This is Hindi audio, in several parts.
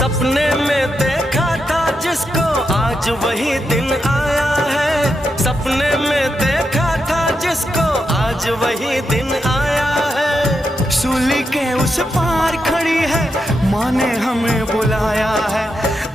सपने में देखा था जिसको आज वही दिन आया है। सपने में देखा था जिसको आज वही दिन आया है। सूली के उस पार खड़ी है, माँ ने हमें बुलाया है।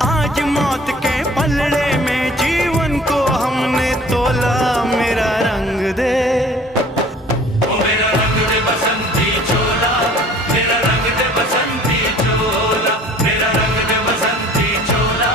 आज मौत के पलड़े में जीवन को हमने तोला। मेरा रंग दे, ओ मेरा रंग दे बसंती चोला, मेरा रंग दे बसंती चोला, मेरा रंग दे बसंती चोला,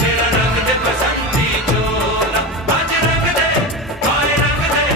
मेरा रंग दे बसंती चोला। आज रंग दे, हाय रंग दे,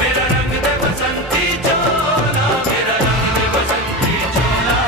मेरा रंग दे बसंती चोला, मेरा रंग दे बसंती चोला,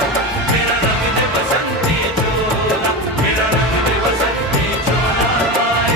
मेरा रंग दे बसंती चोला, मेरा रंग दे बसंती चोला, हाय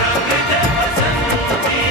रंग दे बसंती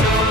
चोला।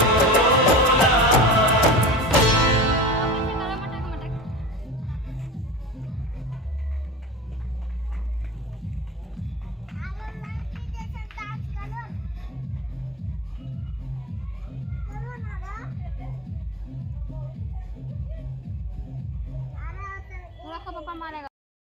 Papa marah.